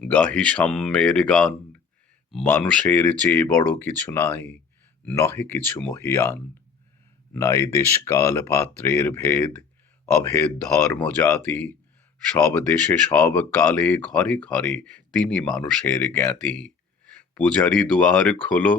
গাহি সাম্যের গান, মানুষের চেয়ে বড় কিছু নাই, নহে কিছু মহীয়ান। নাই দেশকাল পাত্রের ভেদ, অভেদ ধর্ম জাতি, সব দেশে সব কালে ঘরে ঘরে তিনি মানুষের জ্ঞাতি। পূজারি দুয়ার খোলো,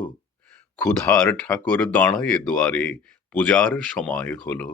ক্ষুধার ঠাকুর দাঁড়ায়ে দুয়ারে, পূজার সময় হলো।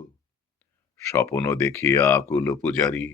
স্বপ্ন দেখিয়া আকুল পূজারি,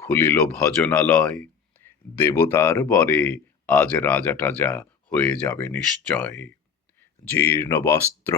খুলিল ভজনালয়, দেবতার বরে আজ রাজা টাজা হয়ে যাবে নিশ্চয়। জীর্ণ বস্ত্র,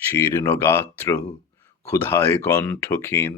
শীর্ণ গাত্র, ক্ষুধায় কণ্ঠ ক্ষীণ,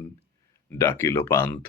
ডাকিল পান্থ,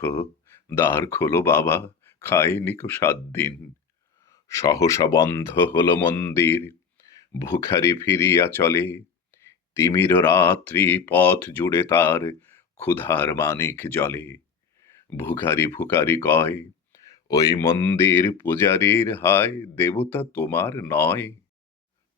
দ্বার খোলো বাবা, খাইনি কো 7 দিন। সহসা বন্ধ হলো মন্দির, ভুখারি ফিরিয়া চলে, তিমির রাত্রি পথ জুড়ে তার ক্ষুধার মানিক জ্বলে। ভুখারি ভুখারি কয়, ওই মন্দির পূজারীর হায়, দেবতা তোমার নয়।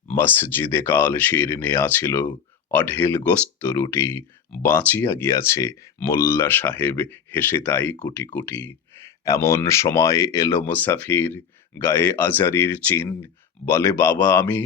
মসজিদে কাল শিরনে আছিল অঢেল গোস্ত রুটি, বাঁচিয়া গিয়াছে মোল্লা সাহেব হেসে তাই কুটি কুটি। এমন সময় এলো মুসাফির, গায়ে আজারির চিন, বলে বাবা আমি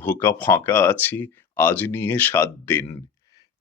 ভুকা ফাঁকা আছি, আজ নিয়ে 7 দিন।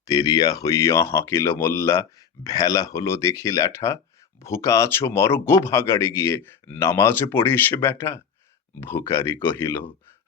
তেরিয়া হইয়া হাঁকিল মোল্লা, ভেলা হলো দেখি ল্যাঠা, ভুকা আছো মর গো ভাগাড়ে গিয়ে, নামাজ পড়িস বেটা। ভুকারি কহিল,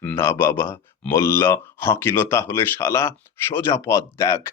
না বাবা। মোল্লা হাঁকিল, তাহলে শালা সোজা পথ দেখ।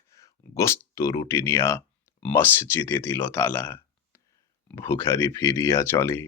গোস্ত রুটি নিয়া মসজিদে দিল তালা। ভুখারি ফিরিয়া চলে,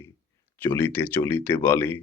চলিতে চলিতে বলে,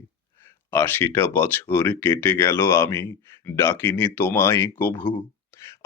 80টা বছর কেটে গেল আমি ডাকিনি তোমায় কভু,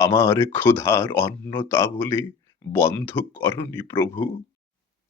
আমার ক্ষুধার অন্ন তা বলে বন্ধ করনি প্রভু।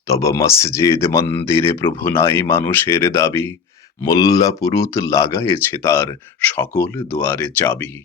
তব মসজিদ মন্দিরে প্রভু নাই মানুষের দাবি, মোল্লা পুরুত লাগায়েছে তার সকল দুয়ারে চাবি।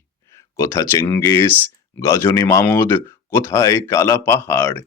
কোথা চেঙ্গিস, গজনী মামুদ, কোথায় কালা পাহাড়,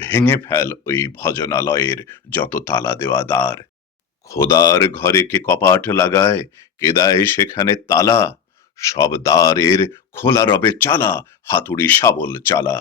ভেঙে ফেল ওই ভজনালয়ের যত তালা দেওয়া দ্বার। খোদার ঘরে কে কপাট লাগায়, কে দেয় সেখানে তালা, সব দ্বারের খোলা রবে চালা, হাতুড়ি শাবল চালা।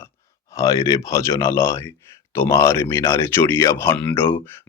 হায় রে ভজনালয়, তোমার মিনারে চড়িয়া ভণ্ড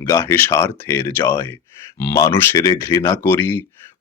গাহে স্বার্থের জয়। মানুষেরে ঘৃণা করি,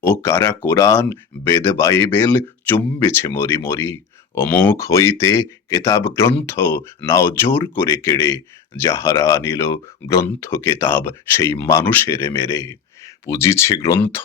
ও কারা কোরআন বেদ বাইবেল চুম্বেছে মরি মরি। অমুক হইতে কেতাব গ্রন্থ নাও জোর করে কেড়ে, যাহারা আনিল গ্রন্থ কেতাব সেই মানুষের মেরে। পুজিছে গ্রন্থ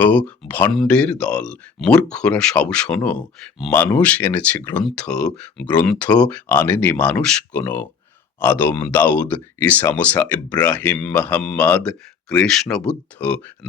ভণ্ডের দল, মূর্খরা সব শোনো, মানুষ এনেছে গ্রন্থ, গ্রন্থ আনেনি মানুষ কোনো। আদম দাউদ ঈসা মুসা ইব্রাহিম মোহাম্মদ, কৃষ্ণ বুদ্ধ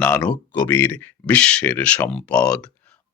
নানক কবির বিশ্বের সম্পদ।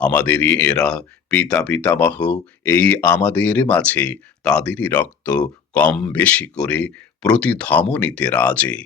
আমাদেরই এরা পিতা পিতামহ, এই আমাদের মাঝে তাদেরই রক্ত কম বেশি করে প্রতি ধমনীতে রাজে।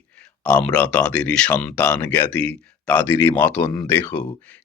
আমরা তাদেরই সন্তান জ্ঞাতি, তাদেরই মতন দেহ,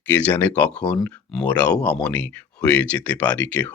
কে জানে কখন মোরাও অমনি হয়ে যেতে পারি কেহ।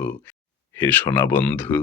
হে সোনা বন্ধু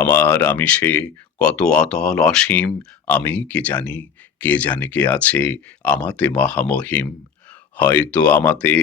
আমার, আমি সে কত অতল অসীম, আমি কি জানি, কে জানে কে আছে আমাতে মহামহিম। হয়তো আমাতে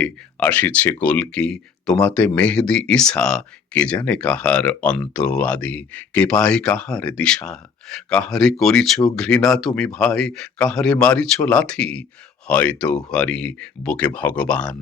আসিছে কল্কি, তোমাতে মেহেদি ঈসা, কে জানে কাহার অন্ত আদি, কে পায় কাহার দিশা। কাহারে করিছ ঘৃণা তুমি ভাই, কাহারে মারিছ লাথি, হয়তো উহারি বুকে ভগবান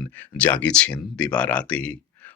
জাগিছেন দিবারাতি।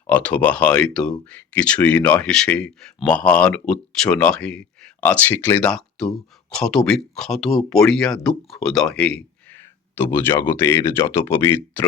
অথবা হয়তো কিছুই নহে সে, মহান উচ্চ নহে, আছে ক্লেদাক্ত ক্ষত বিক্ষত পড়িয়া দুঃখ দহে। তবু জগতের যত পবিত্র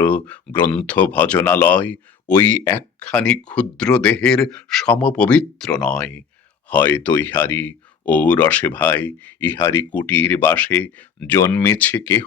গ্রন্থ ভজনালয়, ওই একখানি ক্ষুদ্র দেহের সমপবিত্র নয়। হয়তো ইহারি ও রসে ভাই, ইহারি কুটির বাসে জন্মেছে কেহ,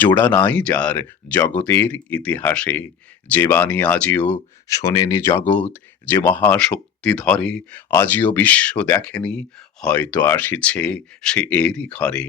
জোড়া নাই যার জগতের ইতিহাসে। যে বাণী আজিও শোনেনি জগৎ, যে মহাশক্তি ধরে আজিও বিশ্ব দেখেনি, হয়তো আসিছে সে এরই ঘরে।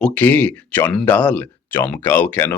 ও কে চণ্ডাল, চমকাও কেন,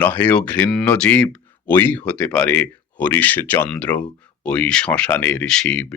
নহে ও ঘৃণ্য জীব, ওই হতে পারে হরিশচন্দ্র, ওই শ্মশানের শিব।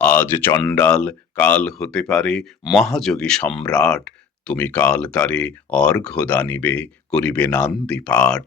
আজ চণ্ডাল, কাল হতে পারে মহাযোগী সম্রাট, তুমি কাল তারে অর্ঘ্য দানিবে, করিবে নান্দি পাঠ।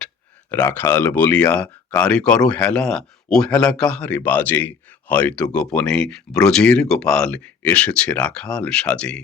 রাখাল বলিয়া কারে করো হেলা, ও হেলা কাহারে বাজে, হয়তো গোপনে ব্রজের গোপাল এসেছে রাখাল সাজে।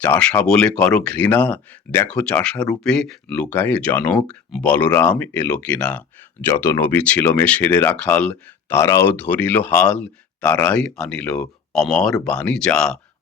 চাষা বলে করো ঘৃণা, দেখো চাষা রূপে লুকায়ে জনক, বলরাম এলো কিনা। যত নবী ছিল মেষের রাখাল, তারাও ধরিল হাল, তারাই আনিল অমর বাণী যা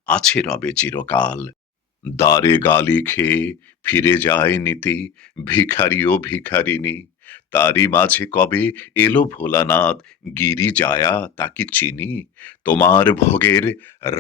আছে রবে চিরকাল। দ্বারে গালি খেয়ে ফিরে যায় নীতি, ভিখারি ও ভিখারিনী, তারই মাঝে কবে এলো ভোলানাথ, গিরি জায়া তাকে চিনি। তোমার ভোগের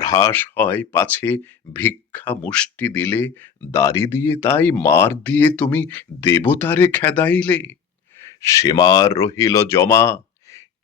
হ্রাস হয় পাছে, ভিক্ষা মুষ্টি দিলে, দাড়ি দিয়ে তাই মার দিয়ে তুমি দেবতারে খেদাইলে। সে মার রহিল জমা,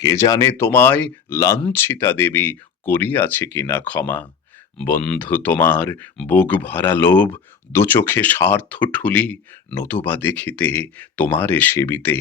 কে জানে তোমায় লাঞ্ছিতা দেবী করিয়াছে কিনা ক্ষমা। বন্ধু তোমার বুক ভরা লোভ, দু চোখে স্বার্থ ঠুলি, নতুবা দেখিতে তোমারে সেবিতে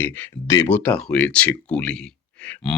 দেবতা হয়েছে কুলি।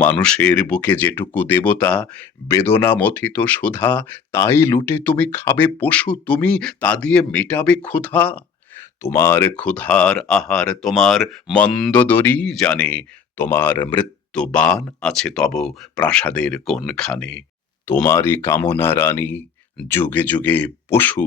মানুষের বুকে যেটুকু দেবতা, বেদনা মথিত সুধা, তাই লুটে তুমি খাবে পশু, তুমি তা দিয়ে মেটাবে ক্ষুধা। তোমার ক্ষুধার আহার তোমার মন্দোদরী জানে, তোমার মৃত্যু বাণ আছে তব প্রাসাদের কোনখানে। তোমারই কামনা রানী, যুগে যুগে পশু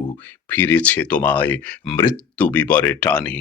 ফিরেছে তোমায় মৃত্যু বিবরে টানি।